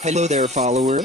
Hello there, follower.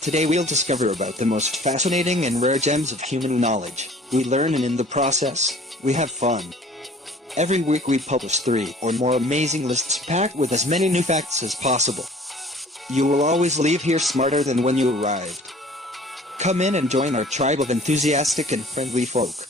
Today we'll discover about the most fascinating and rare gems of human knowledge. We learn, and in the process, we have fun. Every week we publish 3 or more amazing lists packed with as many new facts as possible. You will always leave here smarter than when you arrived. Come in and join our tribe of enthusiastic and friendly folk.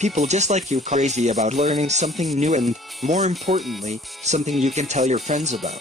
People just like you, crazy about learning something new and, more importantly, something you can tell your friends about.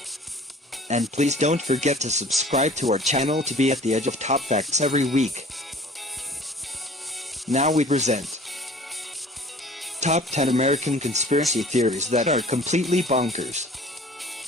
And please don't forget to subscribe to our channel to be at the edge of top facts every week. Now we present Top 10 American Conspiracy Theories that are completely bonkers.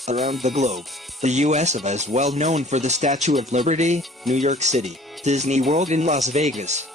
Around the globe, the US is well known for the Statue of Liberty, New York City, Disney World in Las Vegas.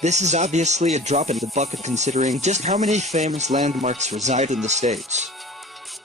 This is obviously a drop in the bucket considering just how many famous landmarks reside in the States.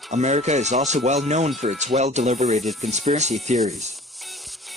America is also well known for its well-deliberated conspiracy theories.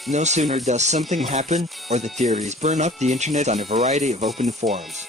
No sooner does something happen, or the theories burn up the internet on a variety of open forums.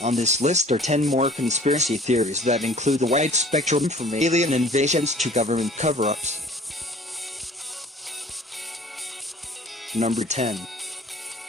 On this list are 10 more conspiracy theories that include a wide spectrum from alien invasions to government cover-ups. Number 10.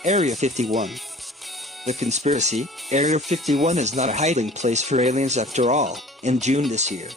Area 51. The conspiracy, Area 51 is not a hiding place for aliens after all. In June this year,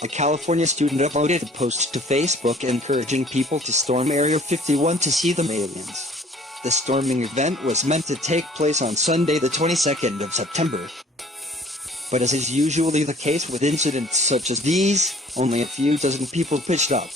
a California student uploaded a post to Facebook encouraging people to storm Area 51 to see them aliens. The storming event was meant to take place on Sunday the 22nd of September. But as is usually the case with incidents such as these, only a few dozen people pitched up.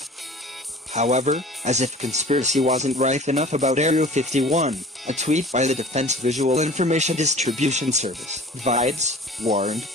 However, as if conspiracy wasn't rife enough about Area 51, a tweet by the Defense Visual Information Distribution Service, VIDES, warned,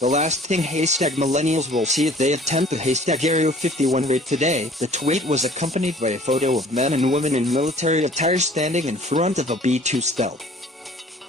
"The last thing #millennials will see if they attempt the Area 51 raid today." The tweet was accompanied by a photo of men and women in military attire standing in front of a B-2 stealth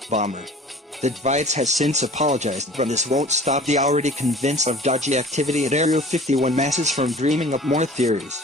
bomber. The VIDES has since apologized, but this won't stop the already convinced of dodgy activity at Area 51 masses from dreaming up more theories.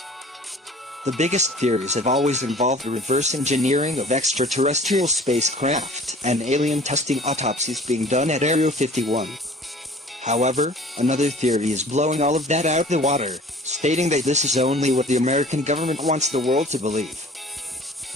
The biggest theories have always involved the reverse engineering of extraterrestrial spacecraft and alien testing autopsies being done at Area 51. However, another theory is blowing all of that out the water, stating that this is only what the American government wants the world to believe.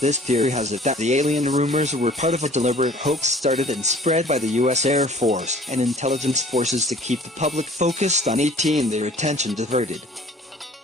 This theory has it that the alien rumors were part of a deliberate hoax started and spread by the US Air Force and intelligence forces to keep the public focused on ET and their attention diverted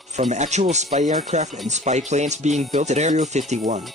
from actual spy aircraft and spy planes being built at Area 51.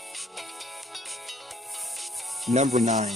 Number 9.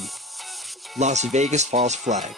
Las Vegas False Flag.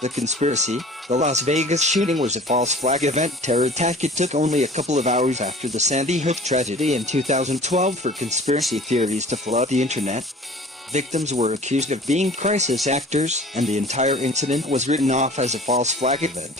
The conspiracy, the Las Vegas shooting was a false flag event terror attack. It took only a couple of hours after the Sandy Hook tragedy in 2012 for conspiracy theories to flood the internet. Victims were accused of being crisis actors, and the entire incident was written off as a false flag event.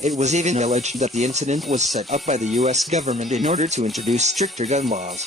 It was even alleged that the incident was set up by the US government in order to introduce stricter gun laws.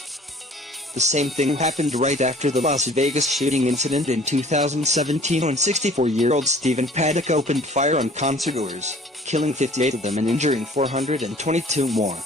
The same thing happened right after the Las Vegas shooting incident in 2017 when 64-year-old Stephen Paddock opened fire on concertgoers, killing 58 of them and injuring 422 more.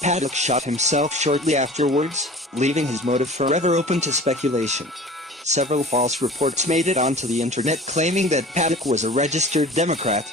Paddock shot himself shortly afterwards, leaving his motive forever open to speculation. Several false reports made it onto the internet claiming that Paddock was a registered Democrat,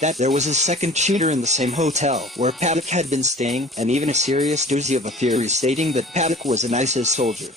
that there was a second shooter in the same hotel where Paddock had been staying, and even a serious doozy of a theory stating that Paddock was an ISIS soldier.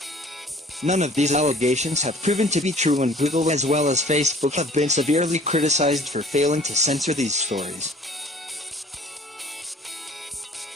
None of these allegations have proven to be true, and Google as well as Facebook have been severely criticized for failing to censor these stories.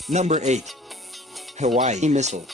Number 8. Hawaii Missile.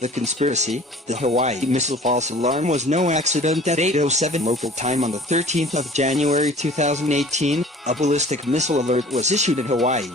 The conspiracy, the Hawaii missile false alarm was no accident. At 8:07 local time on the 13th of January 2018, a ballistic missile alert was issued in Hawaii.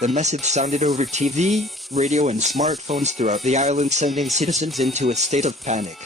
The message sounded over TV, radio and smartphones throughout the island, sending citizens into a state of panic.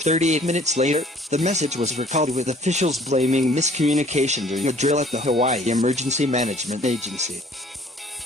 38 minutes later, the message was recalled with officials blaming miscommunication during a drill at the Hawaii Emergency Management Agency.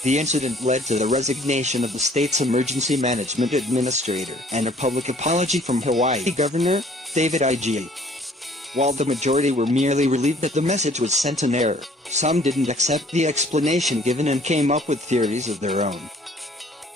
The incident led to the resignation of the state's emergency management administrator and a public apology from Hawaii Governor David Ige. While the majority were merely relieved that the message was sent in error, some didn't accept the explanation given and came up with theories of their own.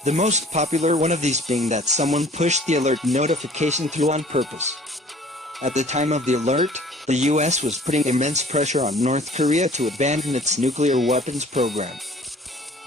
The most popular one of these being that someone pushed the alert notification through on purpose. At the time of the alert, the US was putting immense pressure on North Korea to abandon its nuclear weapons program.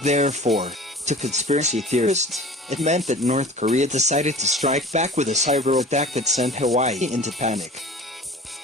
Therefore, To conspiracy theorists, it meant that North Korea decided to strike back with a cyber attack that sent Hawaii into panic.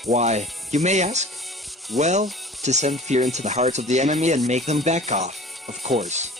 Why, you may ask? Well, to send fear into the hearts of the enemy and make them back off, of course.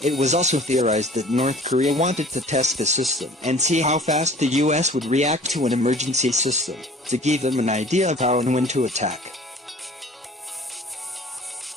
It was also theorized that North Korea wanted to test the system and see how fast the US would react to an emergency system, to give them an idea of how and when to attack.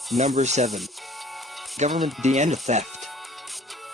Number 7. Government didnt theft.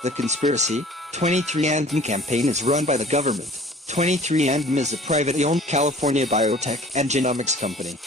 The conspiracy, 23andMe campaign is run by the government. 23andMe is a privately owned California biotech and genomics company.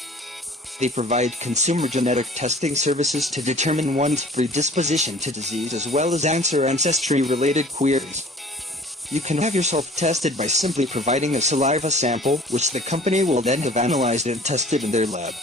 They provide consumer genetic testing services to determine one's predisposition to disease as well as answer ancestry-related queries. You can have yourself tested by simply providing a saliva sample, which the company will then have analyzed and tested in their lab.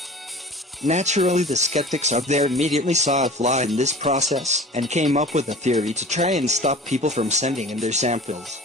Naturally, the skeptics out there immediately saw a flaw in this process and came up with a theory to try and stop people from sending in their samples.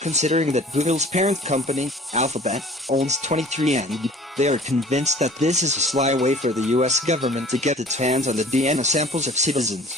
Considering that Google's parent company, Alphabet, owns 23andMe, they are convinced that this is a sly way for the US government to get its hands on the DNA samples of citizens.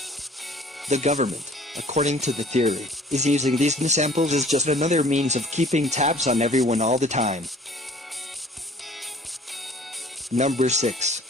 The government, according to the theory, is using these samples as just another means of keeping tabs on everyone all the time. Number 6.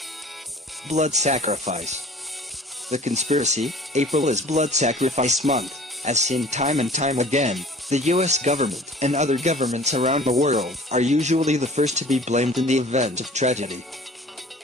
Blood sacrifice. The conspiracy, April is Blood Sacrifice Month, as seen time and time again. The US government and other governments around the world are usually the first to be blamed in the event of tragedy.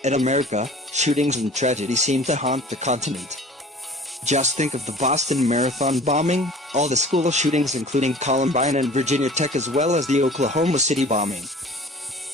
In America, shootings and tragedy seem to haunt the continent. Just think of the Boston Marathon bombing, all the school shootings including Columbine and Virginia Tech as well as the Oklahoma City bombing.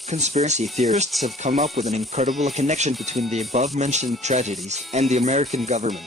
Conspiracy theorists have come up with an incredible connection between the above-mentioned tragedies and the American government.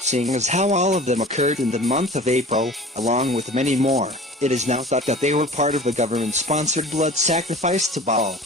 Seeing as how all of them occurred in the month of April, along with many more, it is now thought that they were part of a government-sponsored blood sacrifice to Baal.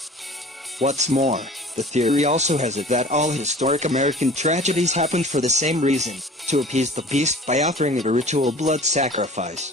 What's more, the theory also has it that all historic American tragedies happened for the same reason, to appease the beast by offering it a ritual blood sacrifice.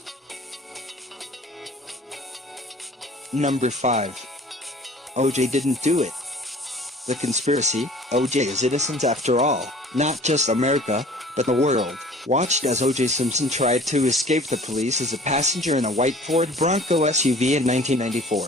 Number 5. OJ didn't do it. The conspiracy, OJ is innocent after all, not just America, but the world, watched as O.J. Simpson tried to escape the police as a passenger in a white Ford Bronco SUV in 1994.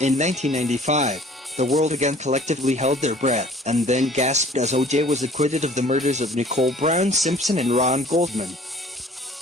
In 1995, the world again collectively held their breath and then gasped as O.J. was acquitted of the murders of Nicole Brown Simpson and Ron Goldman.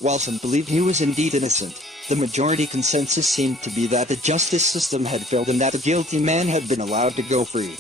While some believed he was indeed innocent, the majority consensus seemed to be that the justice system had failed and that the guilty man had been allowed to go free.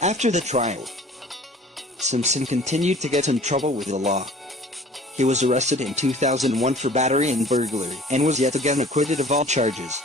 After the trial, Simpson continued to get in trouble with the law. He was arrested in 2001 for battery and burglary and was yet again acquitted of all charges.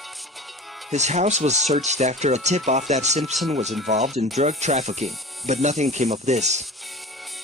His house was searched after a tip-off that Simpson was involved in drug trafficking, but nothing came of this.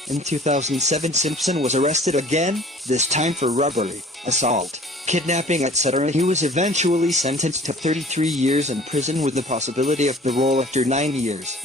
In 2007, Simpson was arrested again, this time for robbery, assault, kidnapping, etc. He was eventually sentenced to 33 years in prison with the possibility of parole after 9 years.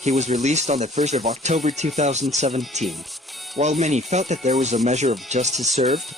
He was released on the 1st of October 2017. While many felt that there was a measure of justice served,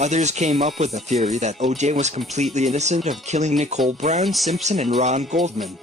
others came up with a theory that O.J. was completely innocent of killing Nicole Brown Simpson and Ron Goldman.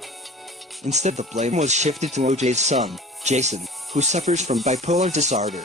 Instead, the blame was shifted to O.J.'s son, Jason, who suffers from bipolar disorder.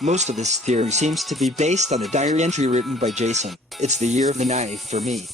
Most of this theory seems to be based on a diary entry written by Jason. It's the year of the knife for me.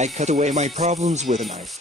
I cut away my problems with a knife.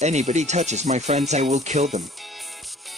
Anybody touches my friends, I will kill them.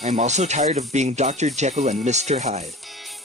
I'm also tired of being Dr. Jekyll and Mr. Hyde.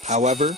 However,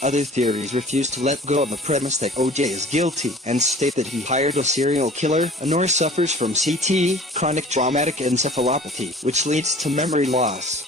other theories refuse to let go of the premise that O.J. is guilty and state that he hired a serial killer nor suffers from CTE, chronic traumatic encephalopathy, which leads to memory loss,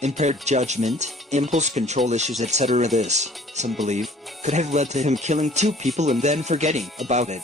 impaired judgment, impulse control issues, etc. This, some believe, could have led to him killing 2 people and then forgetting about it.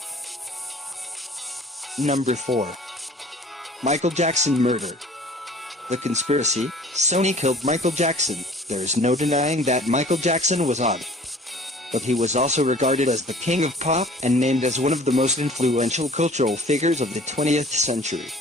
Number 4. Michael Jackson murder. The conspiracy, Sony killed Michael Jackson. There is no denying that Michael Jackson was odd. But he was also regarded as the king of pop and named as one of the most influential cultural figures of the 20th century.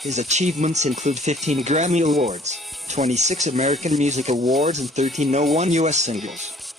His achievements include 15 Grammy Awards, 26 American Music Awards and 13 #1 US singles.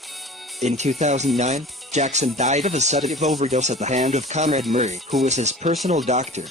In 2009, Jackson died of a sedative overdose at the hand of Conrad Murray, who was his personal doctor.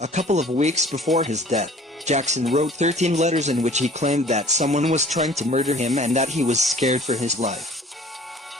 A couple of weeks before his death, Jackson wrote 13 letters in which he claimed that someone was trying to murder him and that he was scared for his life.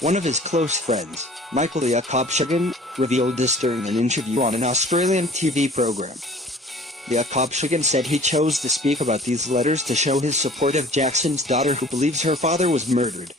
One of his close friends, Michael Yakobshigan, revealed this during an interview on an Australian TV program. Yakobshigan said he chose to speak about these letters to show his support of Jackson's daughter who believes her father was murdered.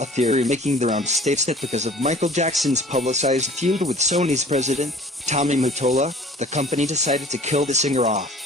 A theory making the rounds states that because of Michael Jackson's publicized feud with Sony's president, Tommy Mottola, the company decided to kill the singer off.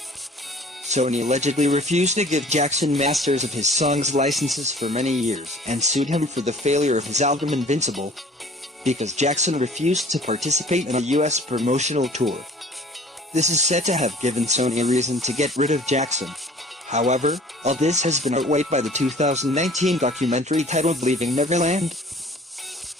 Sony allegedly refused to give Jackson masters of his songs licenses for many years and sued him for the failure of his album Invincible, because Jackson refused to participate in a US promotional tour. This is said to have given Sony a reason to get rid of Jackson. However, all this has been outweighed by the 2019 documentary titled Leaving Neverland,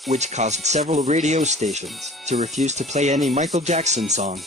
which caused several radio stations to refuse to play any Michael Jackson song.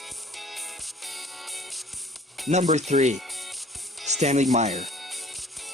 Number 3. Stanley Meyer.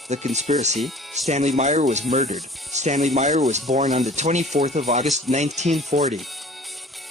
The conspiracy. Stanley Meyer was murdered. Stanley Meyer was born on the 24th of August 1940.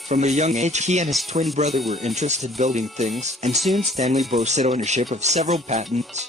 From a young age he and his twin brother were interested in building things, and soon Stanley boasted ownership of several patents.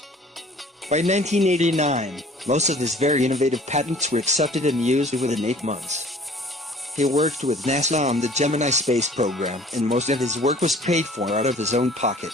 By 1989, most of his very innovative patents were accepted and used within 8 months. He worked with NASA on the Gemini space program, and most of his work was paid for out of his own pocket.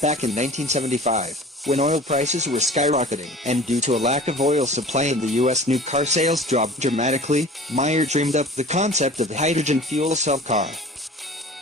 Back in 1975, when oil prices were skyrocketing, and due to a lack of oil supply in the US new car sales dropped dramatically, Meyer dreamed up the concept of a hydrogen fuel cell car.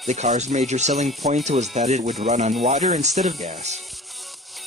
The car's major selling point was that it would run on water instead of gas.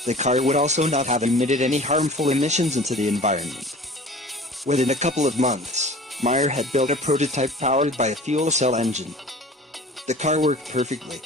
The car would also not have emitted any harmful emissions into the environment. Within a couple of months, Meyer had built a prototype powered by a fuel cell engine. The car worked perfectly.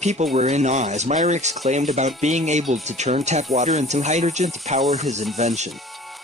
People were in awe as Meyer exclaimed about being able to turn tap water into hydrogen to power his invention.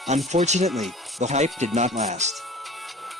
Unfortunately, the hype did not last.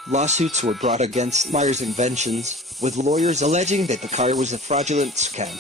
Lawsuits were brought against Meyer's inventions, with lawyers alleging that the car was a fraudulent scam.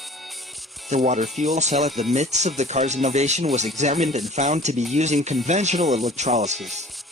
The water fuel cell at the midst of the car's innovation was examined and found to be using conventional electrolysis.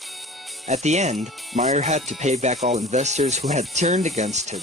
At the end, Meyer had to pay back all investors who had turned against him.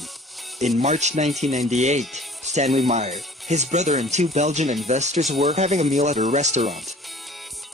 In March 1998, Stanley Meyer, his brother and 2 Belgian investors were having a meal at a restaurant.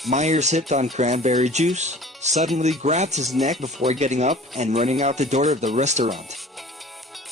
Meyer sipped on cranberry juice, suddenly grabbed his neck before getting up and running out the door of the restaurant.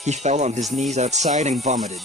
He fell on his knees outside and vomited.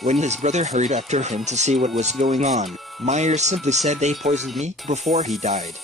When his brother hurried after him to see what was going on, Meyer simply said they poisoned me before he died.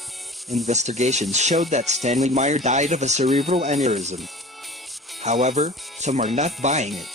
Investigations showed that Stanley Meyer died of a cerebral aneurysm. However, some are not buying it.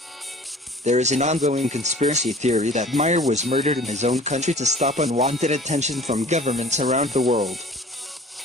There is an ongoing conspiracy theory that Meyer was murdered in his own country to stop unwanted attention from governments around the world.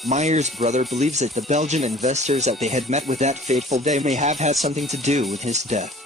Meyer's brother believes that the Belgian investors that they had met with that fateful day may have had something to do with his death.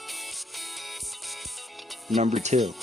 Number 2.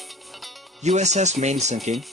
USS Maine sinking.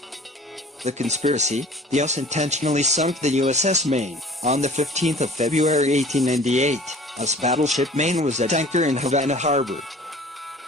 The conspiracy. The US intentionally sunk the USS Maine on the 15th of February 1898, as battleship Maine was at anchor in Havana Harbor.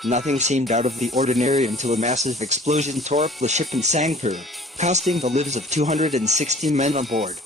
Nothing seemed out of the ordinary until a massive explosion tore up the ship and sank her, costing the lives of 260 men on board.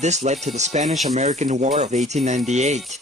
This led to the Spanish-American War of 1898,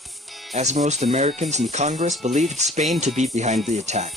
as most Americans in Congress believed Spain to be behind the attack.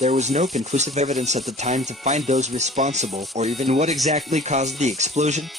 There was no conclusive evidence at the time to find those responsible or even what exactly caused the explosion,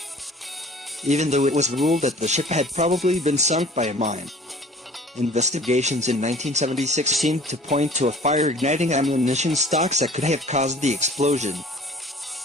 even though it was ruled that the ship had probably been sunk by a mine. Investigations in 1976 seemed to point to a fire igniting ammunition stocks that could have caused the explosion.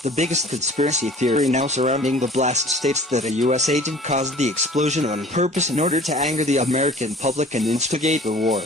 The biggest conspiracy theory now surrounding the blast states that a US agent caused the explosion on purpose in order to anger the American public and instigate the war.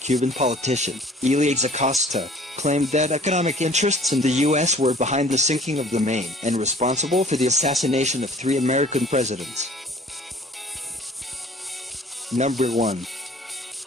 Cuban politician, Elias Acosta, claimed that economic interests in the US were behind the sinking of the Maine and responsible for the assassination of 3 American presidents. Number 1.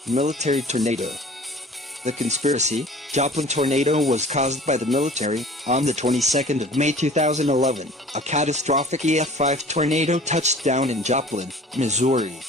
Military tornado. The conspiracy. Joplin tornado was caused by the military. On the 22nd of May 2011, a catastrophic EF5 tornado touched down in Joplin, Missouri.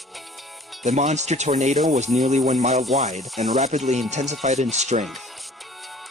The monster tornado was nearly 1 mile wide and rapidly intensified in strength.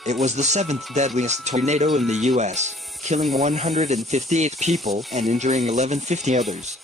It was the 7th deadliest tornado in the US, killing 158 people and injuring 1,150 others.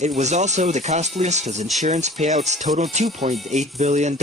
It was also the costliest as insurance payouts totaled $2.8 billion.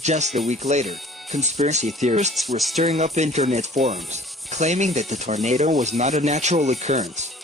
Just a week later, conspiracy theorists were stirring up internet forums, claiming that the tornado was not a natural occurrence,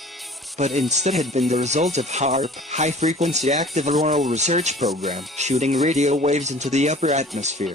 but instead had been the result of HAARP, high-frequency active auroral research program, shooting radio waves into the upper atmosphere.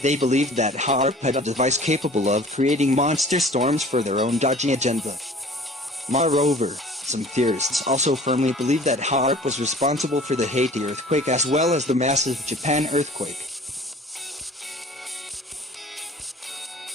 They believed that HAARP had a device capable of creating monster storms for their own dodgy agenda. Moreover, some theorists also firmly believe that HAARP was responsible for the Haiti earthquake as well as the massive Japan earthquake.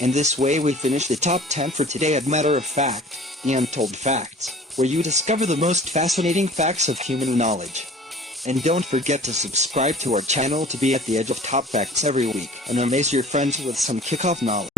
In this way we finish the top 10 for today at Matter of Fact, the Untold Facts, where you discover the most fascinating facts of human knowledge. And don't forget to subscribe to our channel to be at the edge of top facts every week and amaze your friends with some kickoff knowledge.